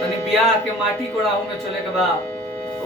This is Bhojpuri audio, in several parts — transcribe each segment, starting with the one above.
तनी बियाह के माटी कोड़ाऊ में चले के बा।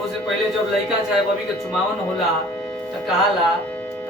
उससे पहले जब लड़का चाहे बबी के चुमावन होला तो कहाला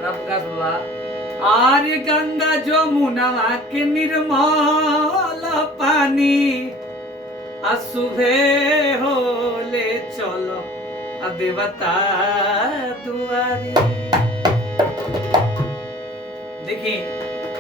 रबकास बाबा आर्य गंगा जमुना के निर्मल पानी असुभे होले चलो देवता दुआरी। देखी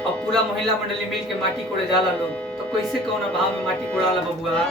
अब पूरा महिला मंडली मिल के माटी कोड़े जाला लोग, तो कैसे कौन भाव में माटी कोड़ाला बबुआ।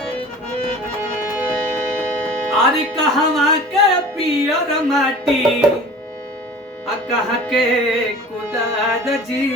अरे कहवा के पियर माटी आ कहा के कुदाद जी,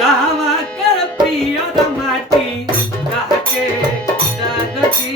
कहवा के पियर माटी कहा के कुदाद जी,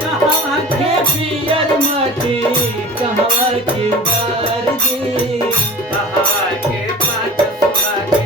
कहवा के पियर माटी कहवा के बार जी, कहवा के पाँच सुहागे,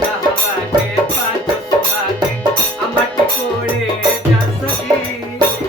कहवा के पाँच सुहागे आ माटी कोड़े जा सकी,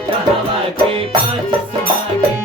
कहवा के पाँच सुहागिन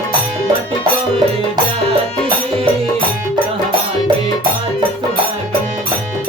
मट कोरे जाती जी, कहवा के पाँच सुहागिन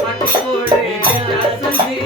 माटी कोड़े जा सकी।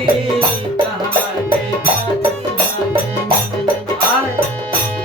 कहवा के पाँच सुहागिन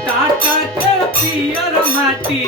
टाटा के पियर माटी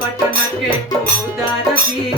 पटना के कुदार जी,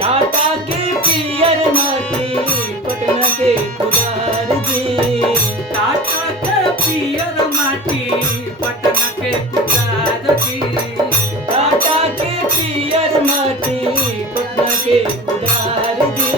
टाटा के पियर माटी पटना के कुदार जी, टाटा के पियर माटी पटना के कुदार जी, टाटा के पियर माटी पटना के कुदार जी,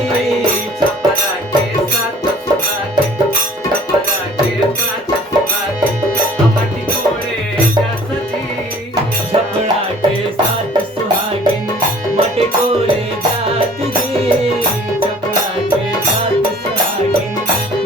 छपरा के सात सुहागे, छपरा के पाँच सुहागे आ माटी कोड़े जा सकी, छपड़ा के साथ सुहागिन मट कोरे जात जी, छपरा के साथ सुहागिन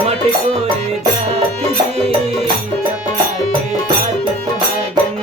मट कोरे जात जी, छपरा के साथ सुहागिन।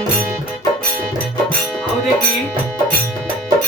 और देखी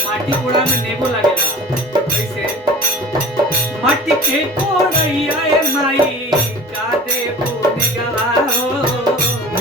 माटी कोड़ा में नेबो लागेला कैसे, माटी के कोड़ैया ए माई का देबो निगवा हो,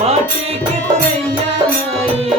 माटी के पुरैया माई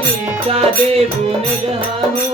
का देबू निगहा हो,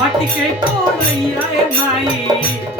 माटी के कोड़ैया ए माई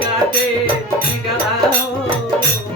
का देबो निगवा हो,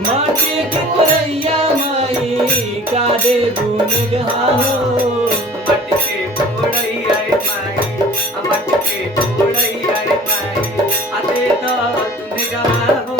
माटी के पुरैया माई का देबू निगहा हो, माटी के कोड़ैया ए माई आ माटी के कोड़ैया ए माई आ दे दो तू निगवा हो,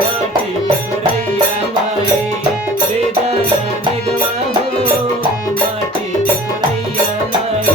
माटी के पुरैया माई दे दाना निगवा हो, माटी के पुरैया माई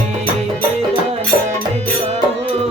दे दाना निगवा हो,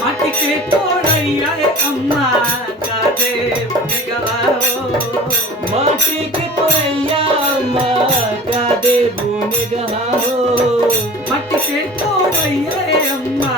माटी के कोड़ैया ए अम्मा का देबो निगवा हो, माटी के पुरैया माँ का देबू निगहा हो, माटी के कोड़ैया ए अम्मा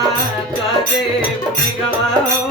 का देबो निगवा हो,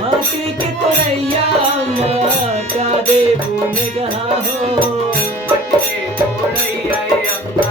माटी के पुरैया माँ का देबू निगहा हो, माटी के कोड़ैया ए अम्मा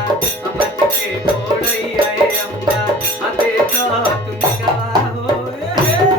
माटी के कोड़ैया ए अम्मा आ दे दो तू निगवा हो,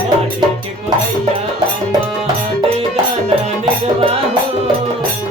माटी के पुरैया माँ दे दाना निगवा हो,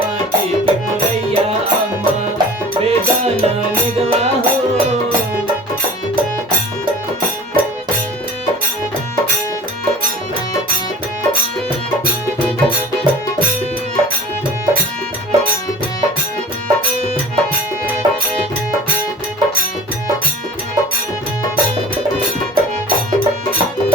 माटी के पुरैया माँ दे दाना निगवा हो।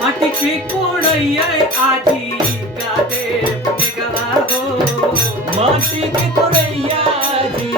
माटी के कोड़ैया ए आजी का देबो निगवा हो, माटी के पुरैया जी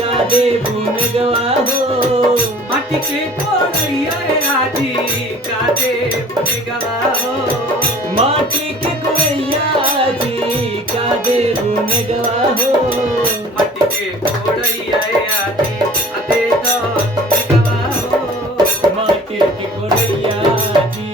का देबू निगवा हो, माटी के कोड़ैया ए आजी का देबो निगवा हो, माटी के पुरैया जी का देबू निगवा हो, माटी के कोड़ैया ए आजी आ दे दो तू निगवा हो, माटी के पुरैया जी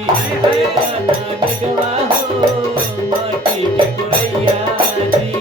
दे दाना निगवा हो, माटी के पुरैया जी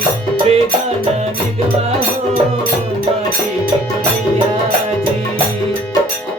दे दाना निगवा हो, माटी के पुरैया जी।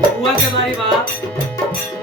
फुआ के बारी बा,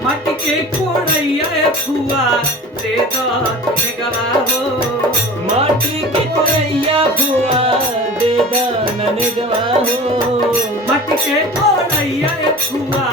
माटी के कोड़ैया ए फुआ दे दो तुम्हें गवाहो माटी के कोरैया फुआ दे दानन गवाहो मट के कोड़ैया फुआ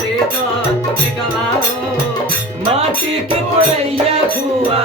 दे दो तुम्हें गवाहो माटी के कोरैया फुआ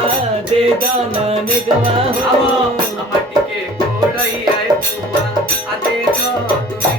दे दानन गवाहो मट के कोड़ैया फुआ दे दो तुम्हें